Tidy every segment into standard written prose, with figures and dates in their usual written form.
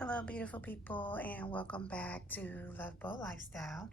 Hello beautiful people, and welcome back to Love Bold Lifestyle.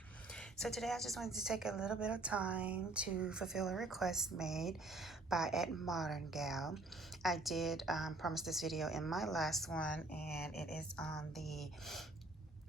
So today I just wanted to take a little bit of time to fulfill a request made by at Modern Gal. I did promise this video in my last one, and it is on the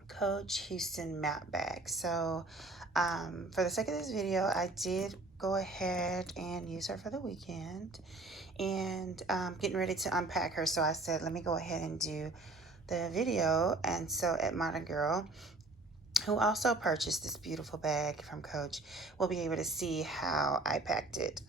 Coach Houston map bag. So for the sake of this video, I did go ahead and use her for the weekend, and getting ready to unpack her. So I said, let me go ahead and do the video. And so at Modern Girl, who also purchased this beautiful bag from Coach, will be able to see how I packed it.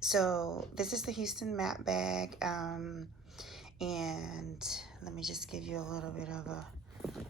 So this is the Houston map bag, and let me just give you a little bit of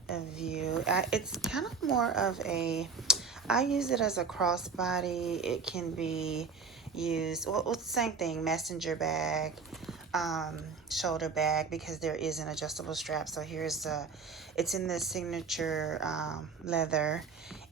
a view. It's kind of more of a, I use it as a crossbody. It can be used, well, same thing, messenger bag, shoulder bag, because there is an adjustable strap. So here's it's in the signature leather,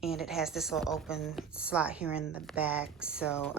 and it has this little open slot here in the back. So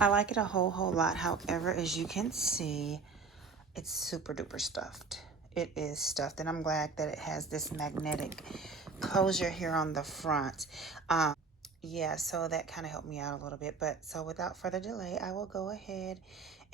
I like it a whole lot. However, as you can see, it's super duper stuffed. It is stuffed, and I'm glad that it has this magnetic closure here on the front. Yeah, so that kind of helped me out a little bit. But so without further delay, I will go ahead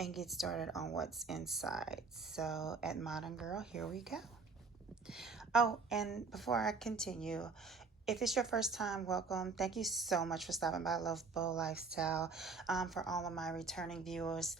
and get started on what's inside. So at Modern Girl, here we go. Oh, and before I continue, if it's your first time, welcome. Thank you so much for stopping by Love Bold Lifestyle. For all of my returning viewers,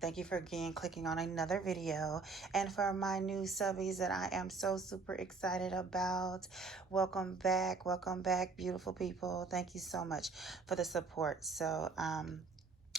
thank you for again clicking on another video. And for my new subbies that I am so super excited about, welcome back, beautiful people. Thank you so much for the support. So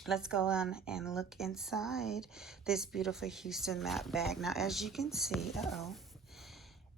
let's go on and look inside this beautiful Houston map bag. Now, as you can see,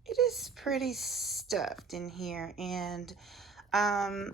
it is pretty stuffed in here, and I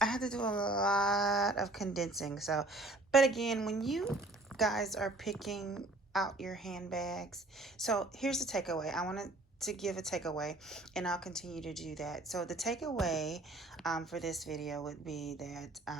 had to do a lot of condensing. So, but again, when you guys are picking out your handbags, so here's the takeaway. I wanted to give a takeaway, and I'll continue to do that. So the takeaway for this video would be that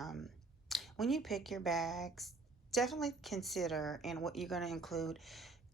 when you pick your bags, definitely consider, and what you're going to include,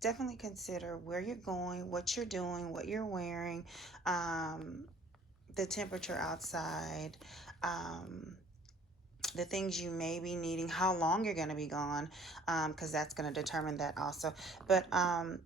definitely consider where you're going, what you're doing, what you're wearing, the temperature outside, the things you may be needing, how long you're going to be gone, because that's going to determine that also. But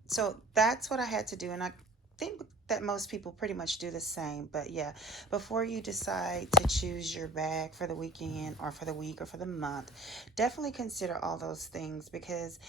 so that's what I had to do, and I think that most people pretty much do the same. But yeah, before you decide to choose your bag for the weekend or for the week or for the month, definitely consider all those things, because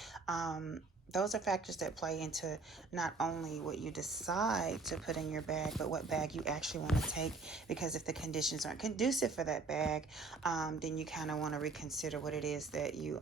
those are factors that play into not only what you decide to put in your bag, but what bag you actually want to take. Because if the conditions aren't conducive for that bag, then you kind of want to reconsider what it is that you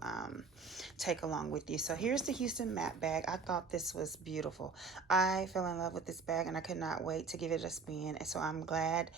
take along with you. So here's the Houston map bag. I thought this was beautiful. I fell in love with this bag, and I could not wait to give it a spin. And so I'm glad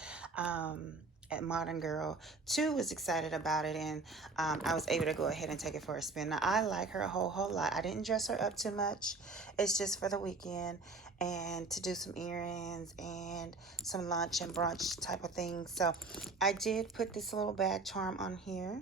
at Modern Girl 2 was excited about it, and I was able to go ahead and take it for a spin. Now, I like her a whole lot. I didn't dress her up too much. It's just for the weekend and to do some errands and some lunch and brunch type of things. So I did put this little bag charm on here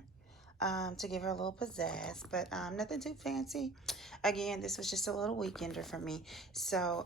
to give her a little pizzazz, but nothing too fancy. Again, this was just a little weekender for me. So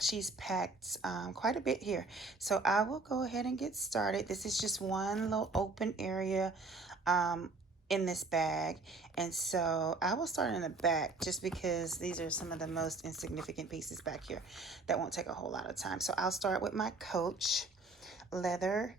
she's packed quite a bit here. So I will go ahead and get started. This is just one little open area in this bag, and so I will start in the back, just because these are some of the most insignificant pieces back here that won't take a whole lot of time. So I'll start with my Coach leather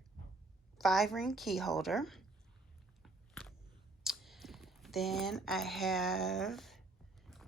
5-ring key holder. Then I have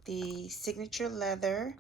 the signature leather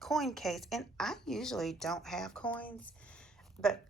coin case, and I usually don't have coins, but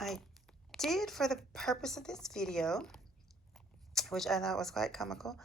I did for the purpose of this video, which I thought was quite comical.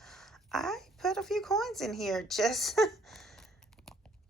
I put a few coins in here just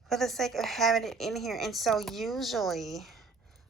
for the sake of having it in here. And so usually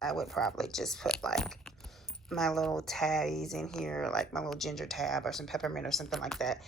I would probably just put like my little tabbies in here, like my little ginger tab or some peppermint or something like that.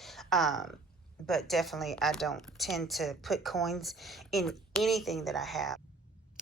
But definitely I don't tend to put coins in anything that I have.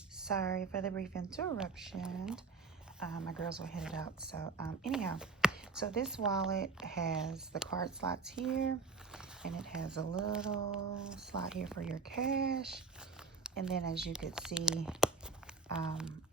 Sorry for the brief interruption. My girls were headed out. So anyhow, so this wallet has the card slots here, And it has a little slot here for your cash. And then as you could see,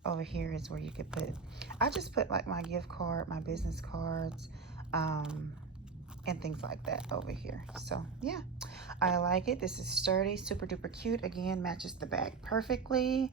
over here is where you could put, I just put like my gift card, my business cards, and things like that over here. So yeah, I like it. This is sturdy, super duper cute. Again, matches the bag perfectly.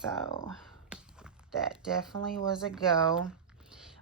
So that definitely was a go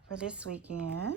for this weekend.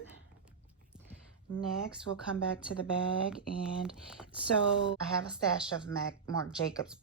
Next, we'll come back to the bag. And so I have a stash of Marc Jacobs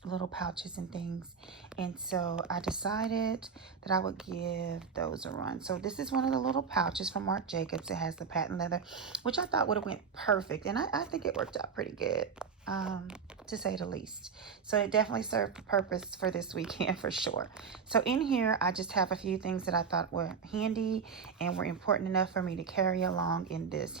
little pouches and things, and so I decided that I would give those a run. So this is one of the little pouches from Marc Jacobs. It has the patent leather, which I thought would have went perfect, and I think it worked out pretty good, to say the least. So it definitely served a purpose for this weekend for sure. So in here I just have a few things that I thought were handy and were important enough for me to carry along in this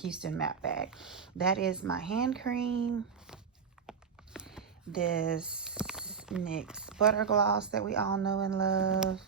Houston map bag. That is my hand cream, this NYX butter gloss that we all know and love,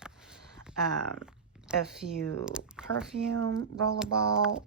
a few perfume rollerball,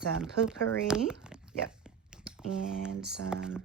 some poopery, yep, and some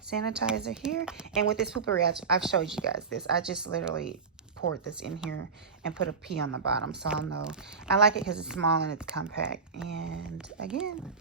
sanitizer here. And with this poopery, I've showed you guys this. I just literally poured this in here and put a P on the bottom, so I'll know. I like it because it's small and it's compact. And again,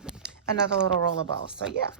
another little rollerball. So yeah.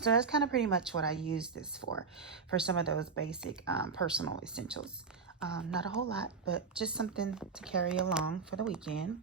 So that's kind of pretty much what I use this for some of those basic personal essentials. Not a whole lot, but just something to carry along for the weekend.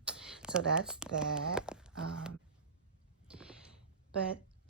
So that's that.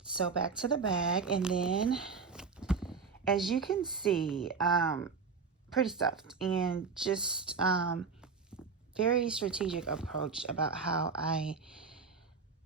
So back to the bag, and then as you can see, pretty stuffed, and just very strategic approach about how I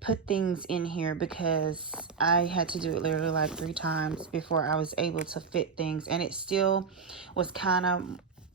put things in here, because I had to do it literally like 3 times before I was able to fit things, and it still was kind of,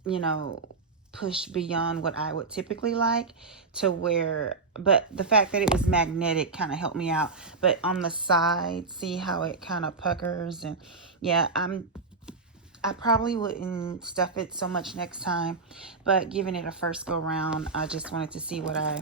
you know, pushed beyond what I would typically like, to where, but the fact that it was magnetic kind of helped me out. But on the side, see how it kind of puckers, and yeah, I probably wouldn't stuff it so much next time, but giving it a first go round, I just wanted to see what I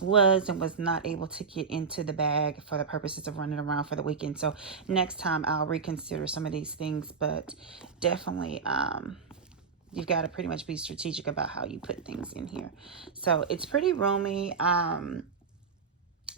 was and was not able to get into the bag for the purposes of running around for the weekend. So next time I'll reconsider some of these things, but definitely you've got to pretty much be strategic about how you put things in here. So it's pretty roomy,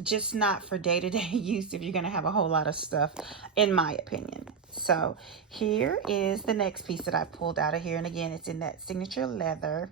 just not for day-to-day use if you're going to have a whole lot of stuff, in my opinion. So here is the next piece that I pulled out of here, and again, it's in that signature leather.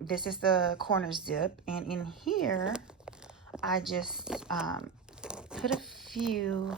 This is the corner zip, and in here I just put a few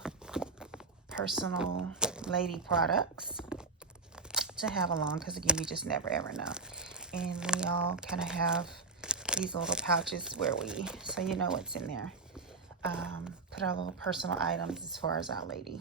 personal lady products to have along, because again, you just never ever know. And we all kind of have these little pouches where we, so you know what's in there. Put our little personal items as far as our lady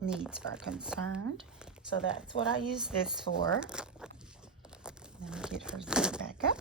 needs are concerned. So that's what I use this for. Let me get her zip back up.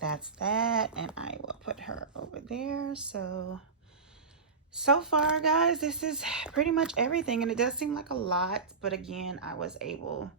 That's that, and I will put her over there. So far, guys, this is pretty much everything, and it does seem like a lot, but again, I was able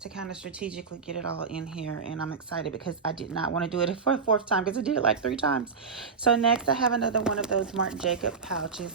to kind of strategically get it all in here, and I'm excited because I did not want to do it for the 4th time, because I did it like 3 times. So next, I have another one of those Marc Jacobs pouches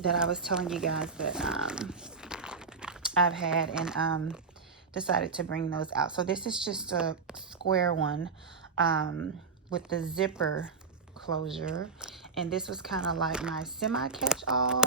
that I was telling you guys that I've had, and decided to bring those out. So this is just a square one with the zipper closure, and this was kind of like my semi catch-all,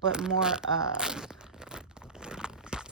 but more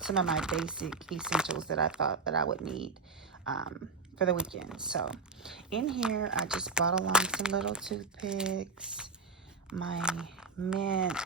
some of my basic essentials that I thought that I would need for the weekend. So in here, I just brought along some little toothpicks, my mints,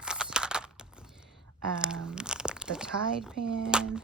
the Tide pen,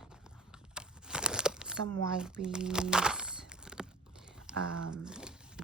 some white beads,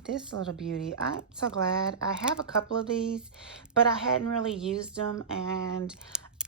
this little beauty. I'm so glad. I have a couple of these, but I hadn't really used them, and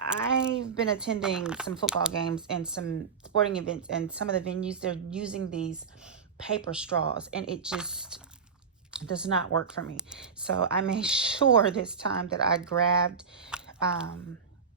I've been attending some football games and some sporting events, and some of the venues, they're using these paper straws, and it just does not work for me. So I made sure this time that I grabbed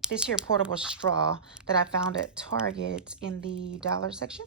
this here portable straw that I found at Target in the dollar section,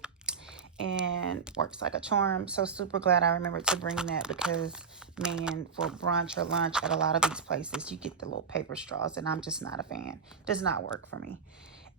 and works like a charm. So super glad I remembered to bring that, because man, for brunch or lunch at a lot of these places, you get the little paper straws, and I'm just not a fan. Does not work for me.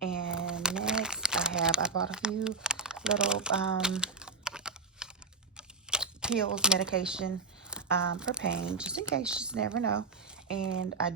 And next, I bought a few little pills, medication for pain, just in case, you just never know. And I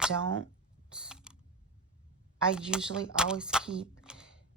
usually always keep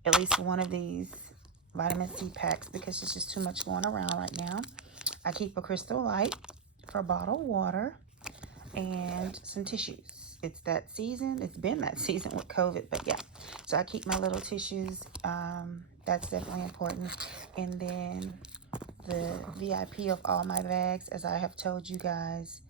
at least one of these vitamin C packs because it's just too much going around right now. I keep a Crystal Light for a bottle of water and some tissues. It's that season. It's been that season with COVID, but yeah. So I keep my little tissues. That's definitely important. And then the VIP of all my bags, as I have told you guys,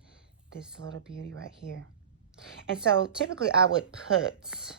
this little beauty right here. And so typically I would put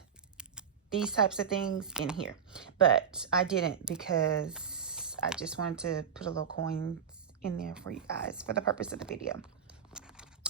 these types of things in here, but I didn't because I just wanted to put a little coins in there for you guys for the purpose of the video,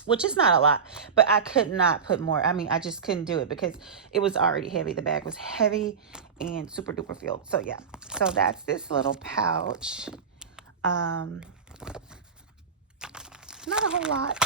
which is not a lot, but I could not put more. I mean, I just couldn't do it because it was already heavy. The bag was heavy and super duper filled. So yeah, so that's this little pouch. Not a whole lot,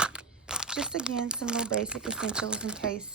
just again some little basic essentials in case,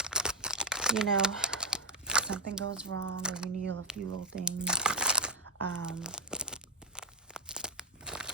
you know, something goes wrong or you need a few little things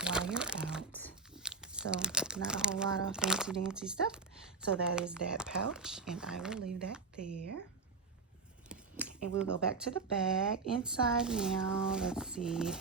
while you're out. So not a whole lot of fancy dancy stuff. So that is that pouch, and I will leave that there. And we'll go back to the bag. Inside now, let's see,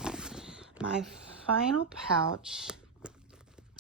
my final pouch.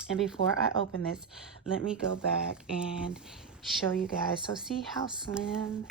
And before I open this, let me go back and show you guys. So see how slim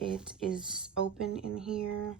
it is open in here.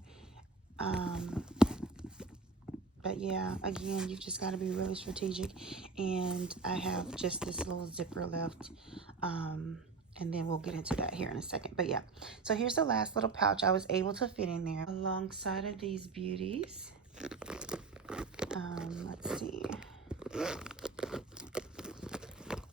But yeah, again, you've just got to be really strategic. And I have just this little zipper left. And then we'll get into that here in a second. But yeah, so here's the last little pouch I was able to fit in there alongside of these beauties. Let's see.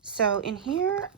So in here,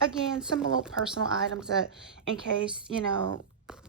again, some little personal items that in case, you know,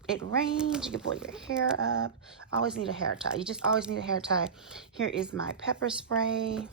it rains, you can pull your hair up. Always need a hair tie. You just always need a hair tie. Here is my pepper spray.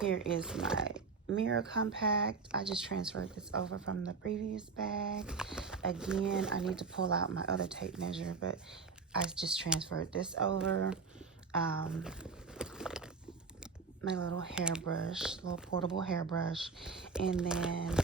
Here is my mirror compact. I just transferred this over from the previous bag. Again, I need to pull out my other tape measure, but I just transferred this over. My little hairbrush, little portable hairbrush, and then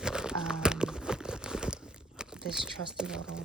this trusty little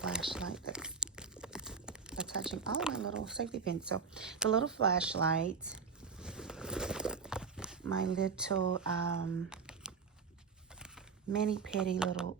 flashlight that's attaching all of my little safety pins. So the little flashlight, my little mani petty little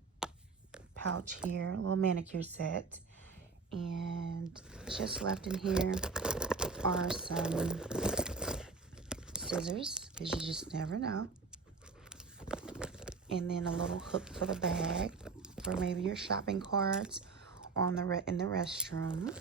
pouch here, a little manicure set, and just left in here are some scissors because you just never know, and then a little hook for the bag for maybe your shopping carts or on in the restroom.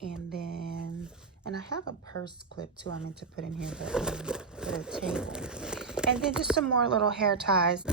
And then I have a purse clip too I meant to put in here, but for the table. And then just some more little hair ties,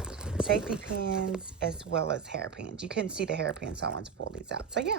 safety pins, as well as hairpins. You couldn't see the hairpins, so I wanted to pull these out. So yeah,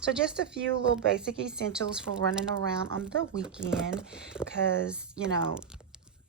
so just a few little basic essentials for running around on the weekend, because, you know,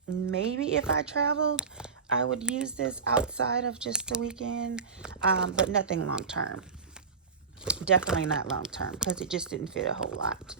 maybe if I traveled, I would use this outside of just the weekend, but nothing long term. Definitely not long term, because it just didn't fit a whole lot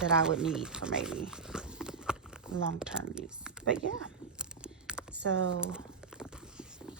that I would need for maybe long-term use. But yeah, so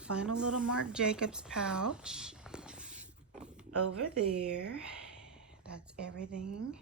final little Marc Jacobs pouch over there. That's everything.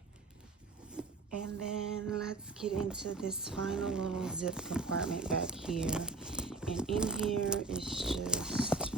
And then let's get into this final little zip compartment back here. And in here is just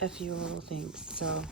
a few little things. So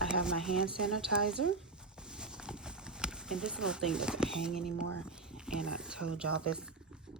I have my hand sanitizer. And this little thing doesn't hang anymore. And I told y'all this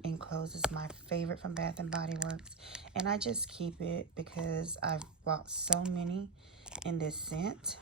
enclosed is my favorite from Bath and Body Works. And I just keep it because I've bought so many in this scent.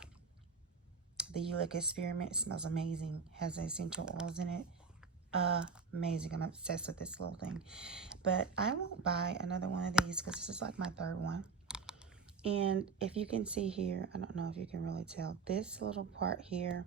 The Eucalyptus Spearmint smells amazing. Has essential oils in it. Amazing. I'm obsessed with this little thing. But I won't buy another one of these because this is like my third one. And if you can see here, I don't know if you can really tell, this little part here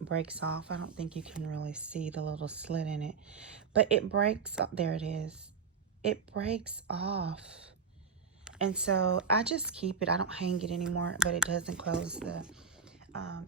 breaks off. I don't think you can really see the little slit in it, but it breaks. There it is. It breaks off. And so I just keep it. I don't hang it anymore, but it doesn't close the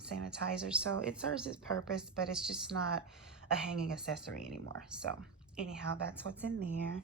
sanitizer. So it serves its purpose, but it's just not a hanging accessory anymore. So anyhow, that's what's in there.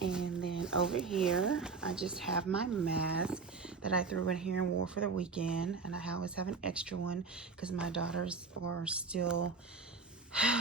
And then over here, I just have my mask that I threw in here and wore for the weekend. And I always have an extra one because my daughters are still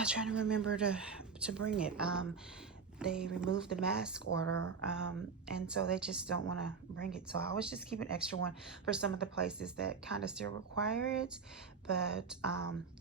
trying to remember to bring it. They removed the mask order, and so they just don't want to bring it. So I always just keep an extra one for some of the places that kind of still require it. But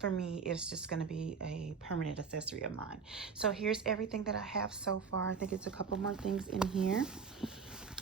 for me, it's just going to be a permanent accessory of mine. So here's everything that I have so far. I think it's a couple more things in here.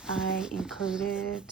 I included,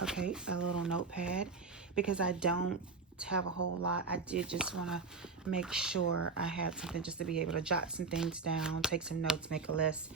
okay, a little notepad because I don't have a whole lot. I did just want to make sure I had something just to be able to jot some things down, take some notes, make a list,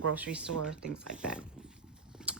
grocery store, things like that.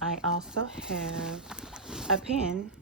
I also have a pen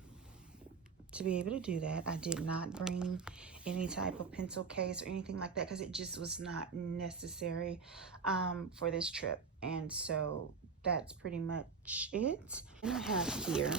to be able to do that. I did not bring any type of pencil case or anything like that because it just was not necessary for this trip. And so that's pretty much it. And I have here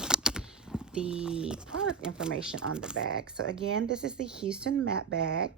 the product information on the bag. So again, this is the Houston Map bag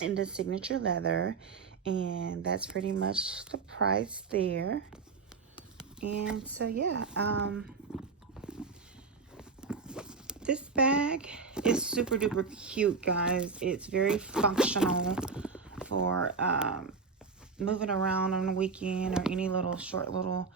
in the signature leather, and that's pretty much the price there. And so yeah, this bag is super duper cute, guys. It's very functional for moving around on the weekend or any little short little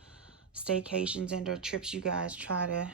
staycations and or trips you guys try to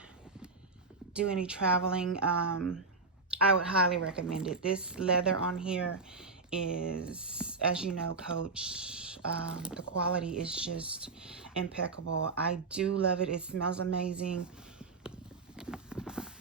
do any traveling. I would highly recommend it. This leather on here is, as you know, Coach, the quality is just impeccable. I do love it. It smells amazing.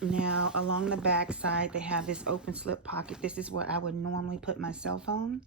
Now along the back side they have this open slip pocket. This is where I would normally put my cell phone,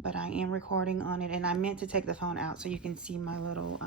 but I am recording on it, and I meant to take the phone out so you can see my little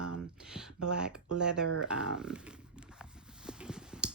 black leather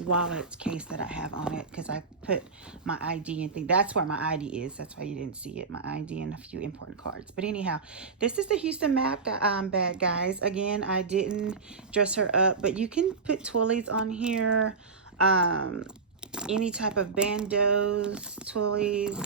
wallet case that I have on it, because I put my ID and thing. That's where my ID is. That's why you didn't see it. My ID and a few important cards. But anyhow, this is the Houston Map bag, guys. Again, I didn't dress her up, but you can put twirlies on here. Any type of bandos, twirlies.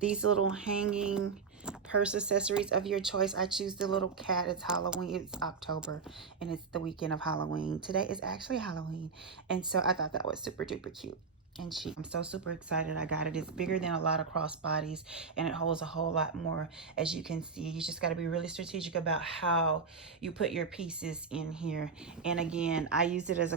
These little hanging purse accessories of your choice. I choose the little cat. It's Halloween. It's October and it's the weekend of Halloween. Today is actually Halloween, and so I thought that was super duper cute. And I'm so super excited I got it. It's bigger than a lot of crossbodies, and it holds a whole lot more. As you can see, you just got to be really strategic about how you put your pieces in here. And again, I use it as a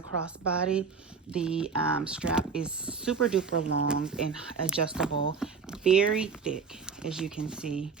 crossbody. The strap is super duper long and adjustable, very thick, as you can see.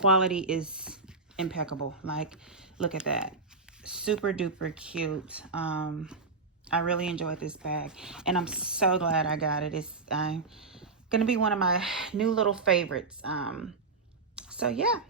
Quality is impeccable. Like, look at that. Super duper cute. I really enjoyed this bag, and I'm so glad I got it. It's gonna be one of my new little favorites. So yeah,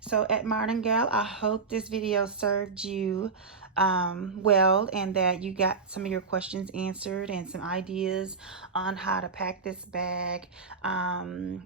so at Martingale, I hope this video served you well, and that you got some of your questions answered and some ideas on how to pack this bag.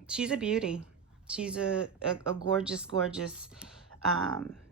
She's a beauty. She's a gorgeous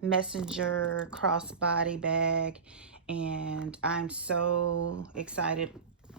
messenger crossbody bag, and I'm so excited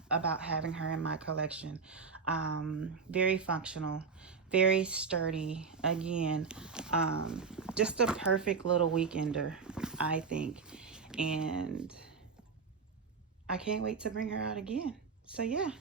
about having her in my collection. Very functional, very sturdy. Again, just a perfect little weekender, I think, and I can't wait to bring her out again. So yeah.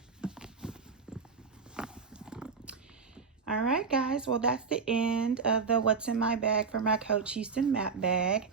All right, guys, well, that's the end of the what's in my bag for my Coach Houston Map bag.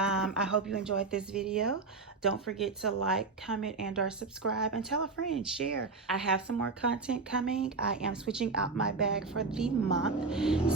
I hope you enjoyed this video. Don't forget to like, comment, and or subscribe, and tell a friend, share. I have some more content coming. I am switching out my bag for the month,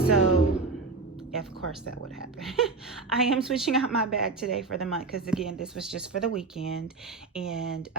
so Of course that would happen. I am switching out my bag today for the month because again, this was just for the weekend, and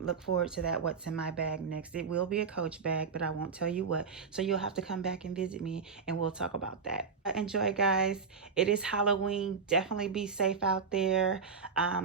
look forward to that what's in my bag next. It will be a Coach bag, but I won't tell you what, so you'll have to come back and visit me and we'll talk about that. Enjoy, guys. It is Halloween. Definitely be safe out there.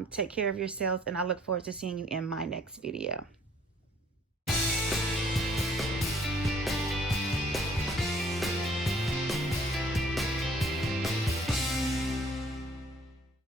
Take care of yourselves, and I look forward to seeing you in my next video.